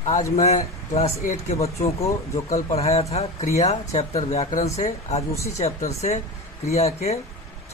आज मैं क्लास 8 के बच्चों को जो कल पढ़ाया था क्रिया चैप्टर व्याकरण से, आज उसी चैप्टर से क्रिया के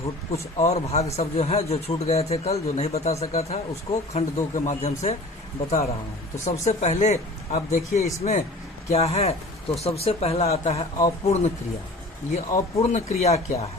कुछ और भाग सब जो है जो छूट गए थे कल, जो नहीं बता सका था, उसको खंड 2 के माध्यम से बता रहा हूँ। तो सबसे पहले आप देखिए इसमें क्या है। तो सबसे पहला आता है अपूर्ण क्रिया। ये अपूर्ण क्रिया क्या है?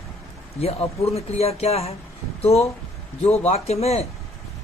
ये अपूर्ण क्रिया क्या है? तो जो वाक्य में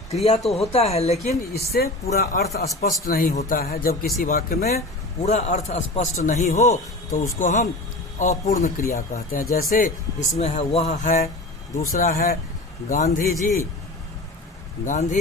क्रिया तो होता है लेकिन इससे पूरा अर्थ स्पष्ट नहीं होता है। जब किसी वाक्य में पूरा अर्थ स्पष्ट नहीं हो तो उसको हम अपूर्ण क्रिया कहते हैं। जैसे इसमें है वह है, दूसरा है गांधी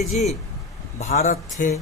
जी भारत थे।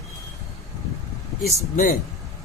इसमें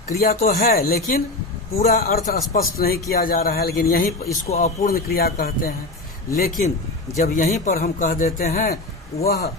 क्रिया तो है लेकिन पूरा अर्थ स्पष्ट नहीं किया जा रहा है, लेकिन यहीं पर इसको अपूर्ण क्रिया कहते हैं। लेकिन जब यहीं पर हम कह देते हैं वह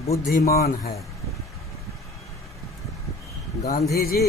बुद्धिमान है, गांधी जी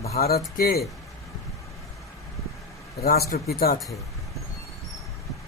भारत के राष्ट्रपिता थे।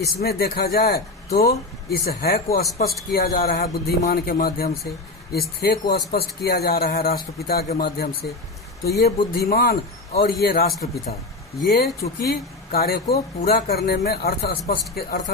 इसमें देखा जाए तो इस है को स्पष्ट किया जा रहा है बुद्धिमान के माध्यम से, इस थे को स्पष्ट किया जा रहा है राष्ट्रपिता के माध्यम से। तो ये बुद्धिमान और ये राष्ट्रपिता, ये चूंकि कार्य को पूरा करने में अर्थ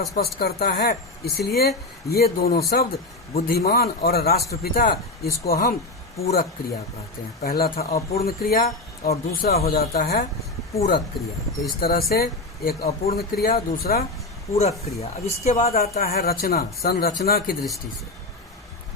स्पष्ट करता है, इसलिए ये दोनों शब्द बुद्धिमान और राष्ट्रपिता, इसको हम पूरक क्रिया कहते हैं। पहला था अपूर्ण क्रिया और दूसरा हो जाता है पूरक क्रिया। तो इस तरह से एक अपूर्ण क्रिया, दूसरा पूरक क्रिया। अब इसके बाद आता है रचना, संरचना की दृष्टि से।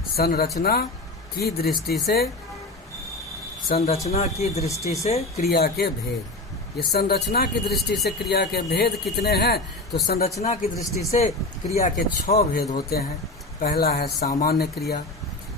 संरचना की दृष्टि से क्रिया के भेद। ये संरचना की दृष्टि से क्रिया के भेद कितने हैं? तो संरचना की दृष्टि से क्रिया के 6 भेद होते हैं। पहला है सामान्य क्रिया।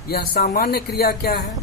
यह सामान्य क्रिया क्या है?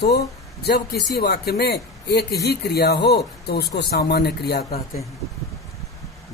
तो जब किसी वाक्य में एक ही क्रिया हो तो उसको सामान्य क्रिया कहते हैं।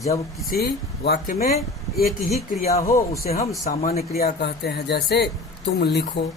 जब किसी वाक्य में एक ही क्रिया हो उसे हम सामान्य क्रिया कहते हैं। जैसे तुम लिखो,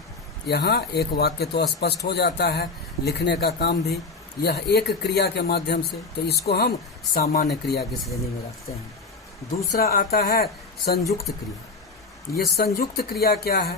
यहाँ एक वाक्य तो स्पष्ट हो जाता है, लिखने का काम भी यह एक क्रिया के माध्यम से, तो इसको हम सामान्य क्रिया की श्रेणी में रखते हैं। दूसरा आता है संयुक्त क्रिया। ये संयुक्त क्रिया क्या है?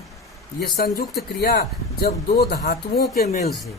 ये संयुक्त क्रिया जब दो धातुओं के मेल से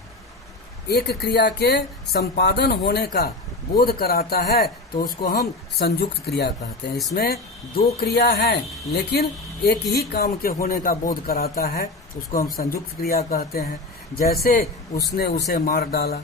एक क्रिया के संपादन होने का बोध कराता है तो उसको हम संयुक्त क्रिया कहते हैं। इसमें 2 क्रिया हैं लेकिन एक ही काम के होने का बोध कराता है, उसको हम संयुक्त क्रिया कहते हैं। जैसे उसने उसे मार डाला,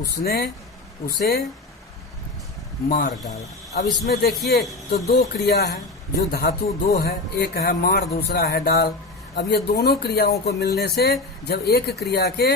उसने उसे मार डाला। अब इसमें देखिए तो 2 क्रिया है, जो धातु 2 है, एक है मार, दूसरा है डाल। अब ये दोनों क्रियाओं को मिलने से जब एक क्रिया के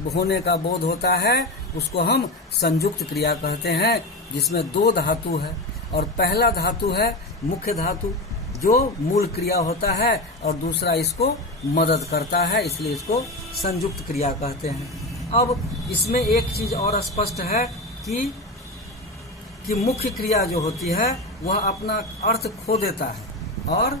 होने का बोध होता है उसको हम संयुक्त क्रिया कहते हैं, जिसमें 2 धातु है और पहला धातु है मुख्य धातु जो मूल क्रिया होता है और दूसरा इसको मदद करता है, इसलिए इसको संयुक्त क्रिया कहते हैं। अब इसमें एक चीज और स्पष्ट है कि मुख्य क्रिया जो होती है वह अपना अर्थ खो देता है और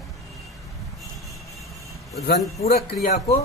पूरक क्रिया को,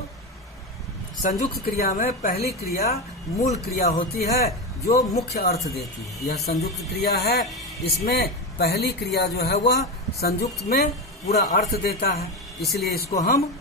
संयुक्त क्रिया में पहली क्रिया मूल क्रिया होती है जो मुख्य अर्थ देती है। यह संयुक्त क्रिया है, इसमें पहली क्रिया जो है वह संयुक्त में पूरा अर्थ देता है, इसलिए इसको हम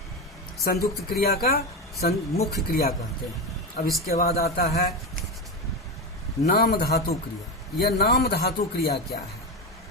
संयुक्त क्रिया का मुख्य क्रिया कहते हैं। अब इसके बाद आता है नाम धातु क्रिया। यह नाम धातु क्रिया क्या है?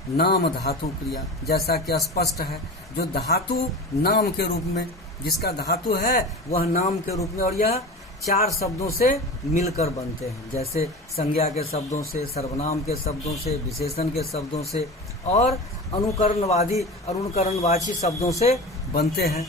नाम धातु क्रिया जैसा कि स्पष्ट है, जो धातु नाम के रूप में, जिसका धातु है वह नाम के रूप में, और यह 4 शब्दों से मिलकर बनते हैं। जैसे संज्ञा के शब्दों से, सर्वनाम के शब्दों से, विशेषण के शब्दों से और अनुकरणवादी और अनुकरणवाची शब्दों से बनते हैं।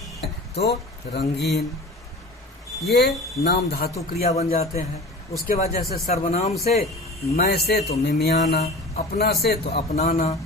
तो रंगीन, ये नाम धातु क्रिया बन जाते हैं। उसके बाद जैसे सर्वनाम से मैं से तो मिमियाना, अपना से तो अपनाना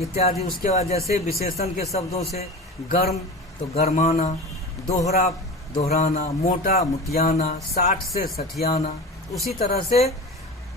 इत्यादि। उसके बाद जैसे विशेषण के शब्दों से गर्म तो गर्माना, दोहरा दोहराना, मोटा मुटियाना, 60 से सठियाना। उसी तरह से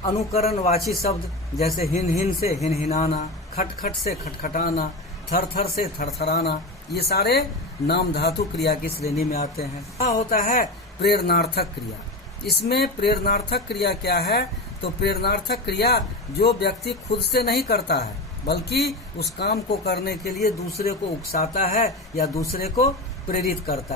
अनुकरणवाची शब्द जैसे हिन हिन से हिनहिनाना, खट खट से खटखटाना, थर थर से थरथराना, ये सारे नाम धातु क्रिया की श्रेणी में आते हैं। क्या होता है प्रेरणार्थक क्रिया। इसमें प्रेरणार्थक क्रिया क्या है? तो प्रेरणार्थक क्रिया जो व्यक्ति खुद से नहीं करता है बल्कि उस काम को करने के लिए दूसरे को उकसाता है या दूसरे को प्रेरित करता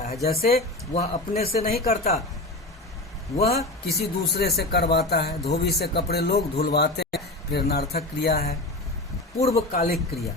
है। जैसे वह अपने से नहीं करता, वह किसी दूसरे से करवाता है। धोबी से कपड़े लोग धुलवाते हैं, प्रेरणार्थक क्रिया है। पूर्वकालिक क्रिया,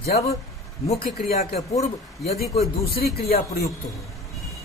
जब मुख्य क्रिया के पूर्व यदि कोई दूसरी क्रिया प्रयुक्त हो।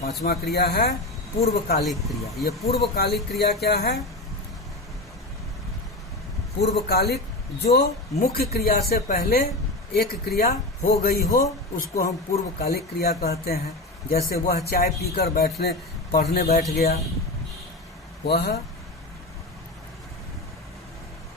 पांचवा क्रिया है पूर्वकालिक क्रिया। ये पूर्वकालिक क्रिया क्या है? पूर्वकालिक, जो मुख्य क्रिया से पहले एक क्रिया हो गई हो, उसको हम पूर्वकालिक क्रिया कहते हैं। जैसे वह चाय पीकर पढ़ने बैठ गया, वह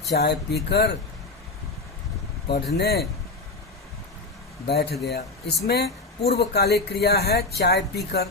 चाय पीकर पढ़ने बैठ गया। इसमें पूर्वकालिक क्रिया है चाय पीकर,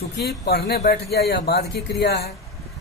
चूंकि पढ़ने बैठ गया यह बाद की क्रिया है।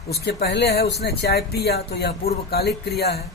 उसके पहले है उसने चाय पिया, तो यह पूर्वकालिक क्रिया है।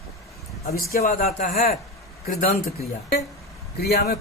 अब इसके बाद आता है कृदंत क्रिया। क्रिया में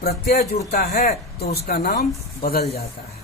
प्रत्यय जुड़ता है तो उसका नाम बदल जाता है।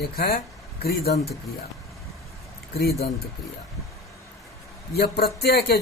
एक है कृदंत क्रिया। कृदंत क्रिया यह प्रत्यय के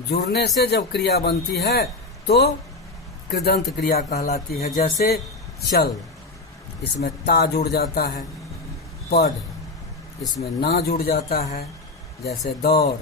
जुड़ने से जब क्रिया बनती है तो कृदंत क्रिया कहलाती है। जैसे चल, इसमें ता जुड़ जाता है। पढ़, इसमें ना जुड़ जाता है। जैसे दौड़,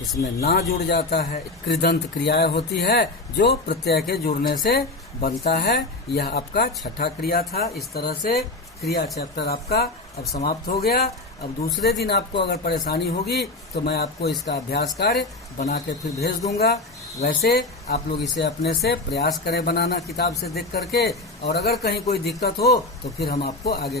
इसमें ना जुड़ जाता है। कृदंत क्रियाएं होती है जो प्रत्यय के जुड़ने से बनता है। यह आपका छठा क्रिया था। इस तरह से क्रिया चैप्टर आपका अब समाप्त हो गया। अब दूसरे दिन आपको अगर परेशानी होगी तो मैं आपको इसका अभ्यास कार्य बना के फिर भेज दूंगा। वैसे आप लोग इसे अपने से प्रयास करें बनाना, किताब से देख करके, और अगर कहीं कोई दिक्कत हो तो फिर हम आपको आगे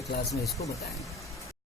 क्लास में इसको बताएंगे।